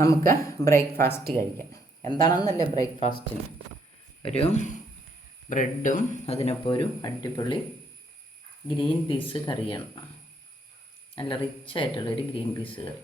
നമുക്ക് ബ്രേക്ക്ഫാസ്റ്റ് കഴിക്കാം. എന്താണെന്നല്ലേ ബ്രേക്ക്ഫാസ്റ്റിന് ഒരു ബ്രെഡും അതിനൊപ്പം ഒരു അടിപൊളി ഗ്രീൻ പീസ് കറിയാണ്. നല്ല റിച്ചായിട്ടുള്ളൊരു ഗ്രീൻ പീസ് കറി.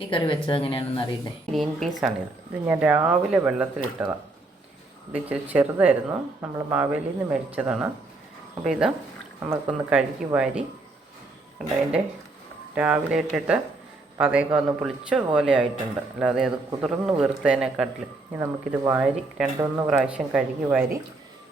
ഈ കറി വെച്ചത് എങ്ങനെയാണെന്ന് അറിയില്ലേ? ഗ്രീൻ പീസാണിത്. ഇത് ഞാൻ രാവിലെ വെള്ളത്തിലിട്ടതാണ്. ഇത് ഇച്ചിരി ചെറുതായിരുന്നു, നമ്മൾ മാവേലിയിൽ നിന്ന് മേടിച്ചതാണ്. അപ്പോൾ ഇത് നമുക്കൊന്ന് കഴുകി വാരി അതിൻ്റെ രാവിലെ ഇട്ടിട്ട് പതയൊക്കെ ഒന്ന് പുളിച്ച പോലെ ആയിട്ടുണ്ട്. അല്ലാതെ അത് കുതിർന്ന് വീർത്തതിനെക്കാട്ടിലും ഇനി നമുക്കിത് വാരി 2-3 പ്രാവശ്യം കഴുകി വാരി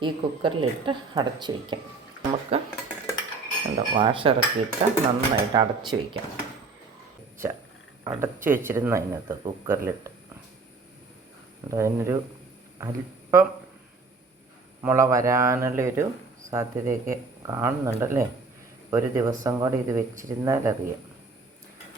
ഈ കുക്കറിലിട്ട് അടച്ച് വയ്ക്കാം. നമുക്ക് വാഷറക്കിയിട്ട് നന്നായിട്ട് അടച്ച് വയ്ക്കാം. അടച്ച് വെച്ചിരുന്നു അതിനകത്ത് കുക്കറിലിട്ട്. അതിനൊരു അല്പം മുള വരാനുള്ളൊരു സാധ്യതയൊക്കെ കാണുന്നുണ്ടല്ലേ. ഒരു ദിവസം കൂടെ ഇത് വെച്ചിരുന്നാലറിയാം.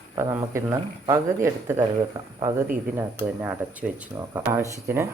അപ്പോൾ നമുക്കിന്ന് പകുതി എടുത്ത് കറി വെക്കാം, പകുതി ഇതിനകത്ത് തന്നെ അടച്ച് വെച്ച് നോക്കാം. ആവശ്യത്തിന്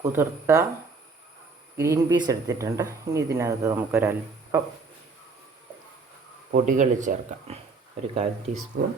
കുതിർത്ത ഗ്രീൻ പീസ് എടുത്തിട്ടുണ്ട്. ഇനി ഇതിനകത്ത് നമുക്കൊരല്പം പൊടികൾ ചേർക്കാം. ഒരു 1/4 ടീസ്പൂൺ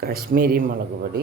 കാശ്മീരി മുളക് പൊടി,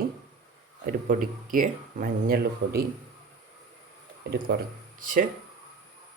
ഒരു പൊടിക്ക് മഞ്ഞൾപ്പൊടി, ഒരു കുറച്ച്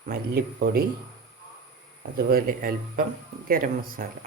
മല്ലിപ്പൊടി, അതുപോലെ അല്പം ഗരം മസാല.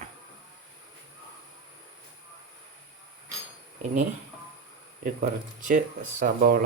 ഇനി ഒരു കുറച്ച് സബോള,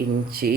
ഇഞ്ചി,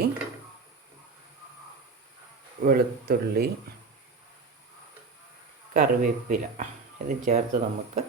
വെളുത്തുള്ളി, കറിവേപ്പില ഇത് ചേർത്ത് നമുക്ക്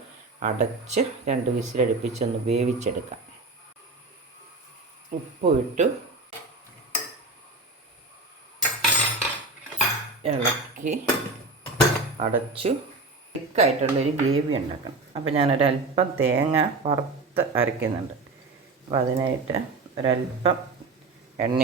അടച്ച് 2 വിസിലടുപ്പിച്ചൊന്ന് വേവിച്ചെടുക്കാം. ഉപ്പ് ഇട്ട് ഇളക്കി അടച്ചു തിക്കായിട്ടുള്ളൊരു ഗ്രേവി ഉണ്ടാക്കണം. അപ്പോൾ ഞാനൊരല്പം തേങ്ങ വറുത്ത് അരയ്ക്കുന്നുണ്ട്. അപ്പോൾ അതിനായിട്ട് ഒരല്പം എണ്ണ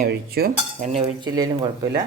ഒഴിച്ചില്ലെങ്കിലും കുഴപ്പമില്ല.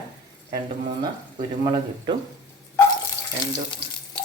2-3 കുരുമുളക് ഇട്ടു, 2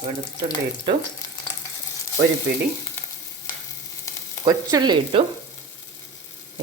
വെളുത്തുള്ളി ഇട്ടു, ഒരു പിടി കൊച്ചുള്ളി ഇട്ടു,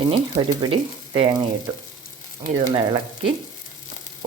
ഇനി ഒരു പിടി തേങ്ങ ഇട്ടു. ഇതൊന്ന് ഇളക്കി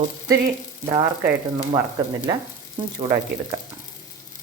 ഒത്തിരി ഡാർക്കായിട്ടൊന്നും വറുക്കുന്നില്ല, ഒന്ന് ചൂടാക്കിയെടുക്കാം.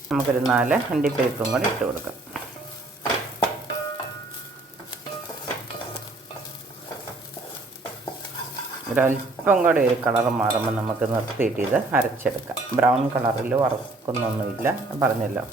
നമുക്കൊരു 4 അണ്ടിപ്പരിപ്പും കൂടെ ഇട്ട് കൊടുക്കാം. ഒരല്പം കൂടെ ഒരു കളർ മാറുമ്പോൾ നമുക്ക് നിർത്തിയിട്ട് ഇത് അരച്ചെടുക്കാം. ബ്രൗൺ കളറിൽ വറക്കുന്നൊന്നുമില്ല, പറഞ്ഞല്ലോ.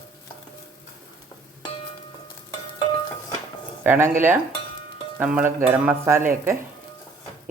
വേണമെങ്കിൽ നമ്മൾ ഗരം മസാലയൊക്കെ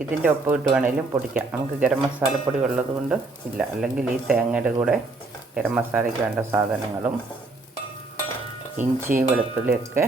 ഇതിൻ്റെ ഒപ്പം ഇട്ട് വേണമെങ്കിലും പൊടിക്കാം. നമുക്ക് ഗരം മസാലപ്പൊടി ഉള്ളത് കൊണ്ട് ഇല്ല. അല്ലെങ്കിൽ ഈ തേങ്ങയുടെ കൂടെ ഗരം മസാലയ്ക്ക് വേണ്ട സാധനങ്ങളും ഇഞ്ചി വെളുത്തുള്ളിയൊക്കെ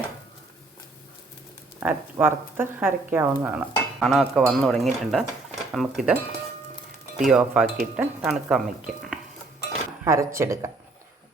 വറുത്ത് അരയ്ക്കാവുന്നതാണ്. മണമൊക്കെ വന്നു തുടങ്ങിയിട്ടുണ്ട്. നമുക്കിത് തീ ഓഫാക്കിയിട്ട് തണുക്കാൻ വയ്ക്കാം, അരച്ചെടുക്കാം.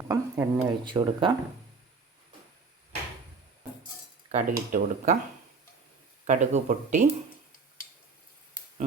അപ്പം എണ്ണ ഒഴിച്ച് കൊടുക്കാം, കടുകിട്ട് കൊടുക്കാം. കടുക് പൊട്ടി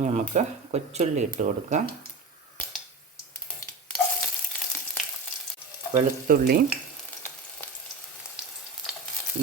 നമുക്ക് കൊച്ചുള്ളി ഇട്ട് കൊടുക്കാം. വെളുത്തുള്ളിയും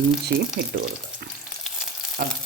ഇഞ്ചിയും ഇട്ട് കൊടുക്കാം.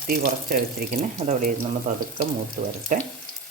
തീ കുറച്ച് അരച്ചിരിക്കുന്നത് അതവിടെ ഇരുന്ന് പതുക്കെ മൂത്ത് വരട്ടെ.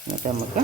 എന്നിട്ട് നമുക്ക്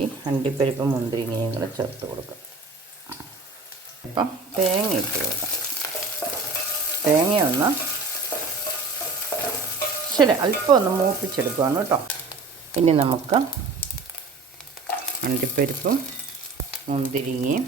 ഈ അണ്ടിപ്പരിപ്പ് മുന്തിരിങ്ങയും കൂടെ ചേർത്ത് കൊടുക്കാം. അപ്പം തേങ്ങ ഇട്ട് കൊടുക്കാം. തേങ്ങയൊന്ന് ശരി അല്പം ഒന്ന് മൂപ്പിച്ചെടുക്കുകയാണ് കേട്ടോ. ഇനി നമുക്ക് അണ്ടിപ്പരിപ്പും മുന്തിരിങ്ങയും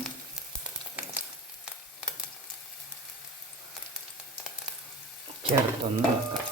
ചേർത്തൊന്ന് വെക്കാം.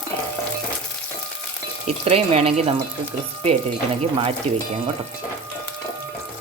ഇത്രയും വേണമെങ്കിൽ നമുക്ക് ക്രിസ്പി ആയിട്ടിരിക്കണമെങ്കിൽ മാറ്റി വയ്ക്കാം കേട്ടോ.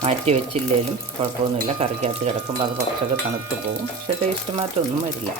മാറ്റി വെച്ചില്ലെങ്കിലും കുഴപ്പമൊന്നുമില്ല. കറിക്കകത്ത് കിടക്കുമ്പോൾ അത് കുറച്ചൊക്കെ തണുത്ത് പോകും, പക്ഷേ ടേസ്റ്റ് മാറ്റമൊന്നും വരില്ല.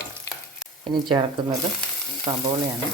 ഇനി ചേർക്കുന്നത് സബോളയാണ്.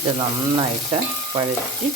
ഇത് നന്നായിട്ട് വഴറ്റി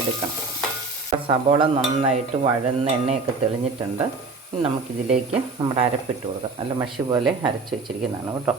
എടുക്കണം. സബോള നന്നായിട്ട് വഴന്ന എണ്ണയൊക്കെ തെളിഞ്ഞിട്ടുണ്ട്. ഇനി നമുക്കിതിലേക്ക് നമ്മുടെ അരപ്പിട്ട് കൊടുക്കാം. നല്ല മഷി പോലെ അരച്ച് വെച്ചിരിക്കുന്നതാണ് കേട്ടോ.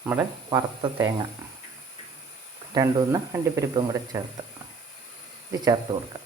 നമ്മുടെ വറുത്ത തേങ്ങ 2-3 അണ്ടിപ്പരിപ്പും കൂടെ ചേർത്ത് ഇത് ചേർത്ത് കൊടുക്കാം.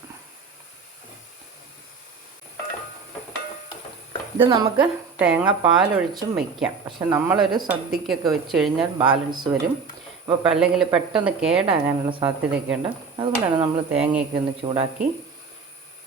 ഇത് നമുക്ക് തേങ്ങ പാലൊഴിച്ചും വയ്ക്കാം. പക്ഷെ നമ്മളൊരു സദ്യക്കൊക്കെ വെച്ച് കഴിഞ്ഞാൽ ബാലൻസ് വരും. അപ്പോൾ അല്ലെങ്കിൽ പെട്ടെന്ന് കേടാകാനുള്ള സാധ്യതയൊക്കെ ഉണ്ട്. അതുകൊണ്ടാണ് നമ്മൾ തേങ്ങയൊക്കെ ഒന്ന് ചൂടാക്കി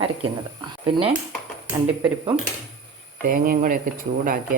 അരയ്ക്കുന്നത്. പിന്നെ അണ്ടിപ്പരിപ്പും തേങ്ങയും കൂടെയൊക്കെ ചൂടാക്കി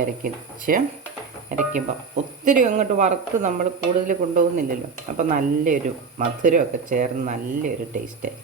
അരയ്ക്കുമ്പോൾ ഒത്തിരി അങ്ങോട്ട് വറുത്ത് നമ്മൾ കൂടുതൽ കൊണ്ടുപോകുന്നില്ലല്ലോ. അപ്പോൾ നല്ലൊരു മധുരമൊക്കെ ചേർന്ന് നല്ലൊരു ടേസ്റ്റായി.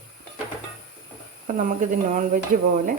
അപ്പം നമുക്കിത് നോൺ വെജ് പോലെ,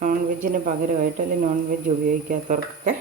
നോൺ വെജിന് പകരമായിട്ട് അല്ലെങ്കിൽ നോൺ വെജ് ഉപയോഗിക്കാത്തവർക്കൊക്കെ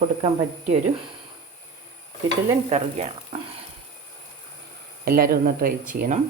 കൊടുക്കാൻ പറ്റിയൊരു കിടിലൻ കറിയാണ്. എല്ലാവരും ഒന്ന് ട്രൈ ചെയ്യണം.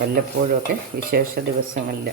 വല്ലപ്പോഴുമൊക്കെ വിശേഷ ദിവസങ്ങളിൽ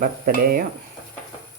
ബർത്ത്ഡേയോ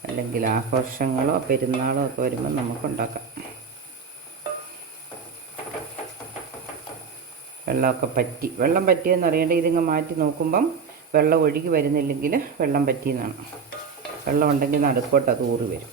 അല്ലെങ്കിൽ ആഘോഷങ്ങളോ പെരുന്നാളോ ഒക്കെ വരുമ്പോൾ നമുക്കുണ്ടാക്കാം. വെള്ളം പറ്റിയെന്ന് അറിയേണ്ട. ഇതിങ്ങ് മാറ്റി നോക്കുമ്പം വെള്ളം ഒഴുകി വരുന്നില്ലെങ്കിൽ വെള്ളം പറ്റിയെന്നാണ്. വെള്ളം ഉണ്ടെങ്കിൽ നടുക്കോട്ട് അത് ഊറി വരും.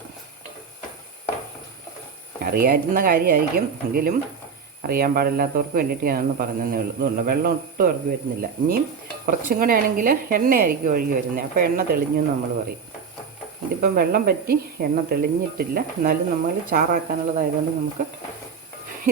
അറിയാവുന്ന കാര്യമായിരിക്കും, എങ്കിലും അറിയാൻ പാടില്ലാത്തവർക്ക് വേണ്ടിയിട്ട് ഞാനൊന്ന് പറഞ്ഞതേ ഉള്ളൂ. ഇതുകൊണ്ട് വെള്ളം ഒട്ടും ഒഴുകി വരുന്നില്ല. ഇനിയും കുറച്ചും കൂടെ ആണെങ്കിൽ എണ്ണയായിരിക്കും ഒഴുകി വരുന്നത്. അപ്പോൾ എണ്ണ തെളിഞ്ഞു എന്ന് നമ്മൾ പറയും. ഇതിപ്പം വെള്ളം പറ്റി എണ്ണ തെളിഞ്ഞിട്ടില്ല, എന്നാലും നമ്മൾ ചാറാക്കാനുള്ളതായതുകൊണ്ട് നമുക്ക്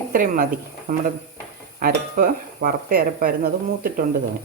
ഇത്രയും മതി. നമ്മുടെ വറുത്ത അരപ്പായിരുന്നു, അത് മൂത്തിട്ടുണ്ട് തന്നെ.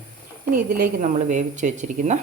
ഇനി ഇതിലേക്ക് നമ്മൾ വേവിച്ച് വെച്ചിരിക്കുന്ന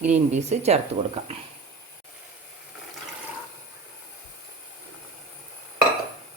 ഗ്രീൻ പീസ് ചേർത്ത് കൊടുക്കാം.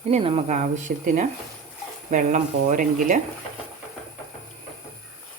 ഇനി നമുക്ക് ആവശ്യത്തിന് വെള്ളം പോരെങ്കിൽ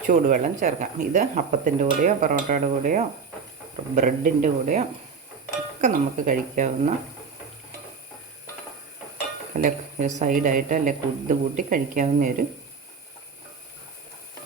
ചൂടുവെള്ളം ചേർക്കാം. ഇത് അപ്പത്തിൻ്റെ കൂടെയോ പൊറോട്ടയുടെ കൂടെയോ ബ്രെഡിൻ്റെ കൂടെയോ ഒക്കെ നമുക്ക് കഴിക്കാവുന്ന, അല്ല സൈഡായിട്ട് അല്ല ഇത് കൂട്ടി കഴിക്കാവുന്ന ഒരു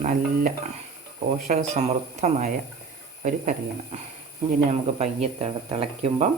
നല്ല പോഷക സമൃദ്ധമായ ഒരു കറിയാണ്. ഇതിനെ നമുക്ക് പയ്യെ തിളയ്ക്കുമ്പം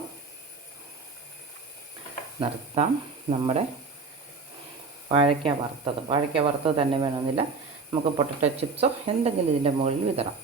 നിർത്താം. നമ്മുടെ വാഴയ്ക്ക വറുത്തത് തന്നെ വേണമെന്നില്ല, നമുക്ക് പൊട്ടറ്റോ ചിപ്സോ എന്തെങ്കിലും ഇതിൻ്റെ മുകളിൽ വിതറാം.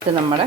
ഇത് നമ്മുടെ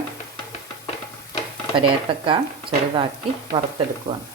ഏത്തക്ക ചെറുതാക്കി വറുത്തെടുക്കുകയാണ്.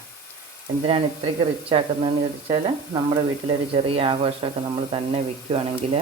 എന്തിനാണ് ഇത്രയ്ക്ക് റിച്ചാക്കുന്നതെന്ന് ചോദിച്ചാൽ, നമ്മുടെ വീട്ടിലൊരു ചെറിയ ആഘോഷമൊക്കെ നമ്മൾ തന്നെ വയ്ക്കുകയാണെങ്കിൽ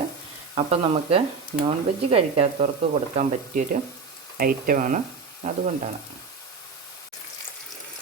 അപ്പം നമുക്ക് നോൺ വെജ് കഴിക്കാത്തവർക്ക് കൊടുക്കാൻ പറ്റിയൊരു ഐറ്റമാണ്. അതുകൊണ്ടാണ്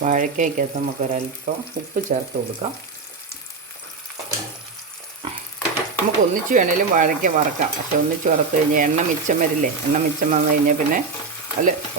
വാഴയ്ക്കകത്ത് നമുക്കൊരൽപ്പം ഉപ്പ് ചേർത്ത് കൊടുക്കാം. നമുക്ക് ഒന്നിച്ച് വേണേലും വാഴയ്ക്ക വറക്കാം. പക്ഷെ ഒന്നിച്ച് വറുത്ത് കഴിഞ്ഞാൽ എണ്ണ മിച്ചം വരില്ലേ. എണ്ണ മിച്ചം വന്നു കഴിഞ്ഞാൽ പിന്നെ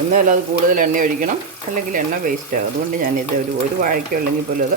ഒന്നുമല്ല, അത് കൂടുതൽ എണ്ണ ഒഴിക്കണം, അല്ലെങ്കിൽ എണ്ണ വേസ്റ്റ് ആകും. അതുകൊണ്ട് ഞാനിത് ഒരു വാഴയ്ക്ക അല്ലെങ്കിൽ പോലും അത്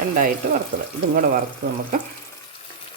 രണ്ടായിട്ട് വറുത്തത്. ഇതും കൂടെ വറുത്ത് നമുക്ക്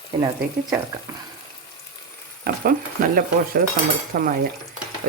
ഇതിനകത്തേക്ക് ചേർക്കാം. അപ്പം നല്ല പോഷക സമൃദ്ധമായ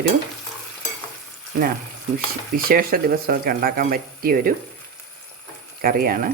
ഒരു വിശേഷ ദിവസമൊക്കെ ഉണ്ടാക്കാൻ പറ്റിയൊരു കറിയാണ്.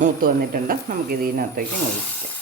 മൂത്ത് വന്നിട്ടുണ്ട്. നമുക്കിത് ഇതിനകത്തേക്ക് ഒഴിക്കാം.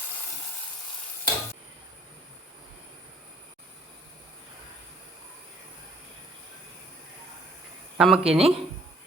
നമുക്കിനി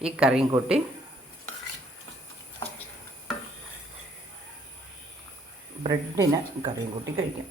ഈ കറിയും കൂട്ടി ബ്രെഡിന് കറിയും കൂട്ടി കഴിക്കാം.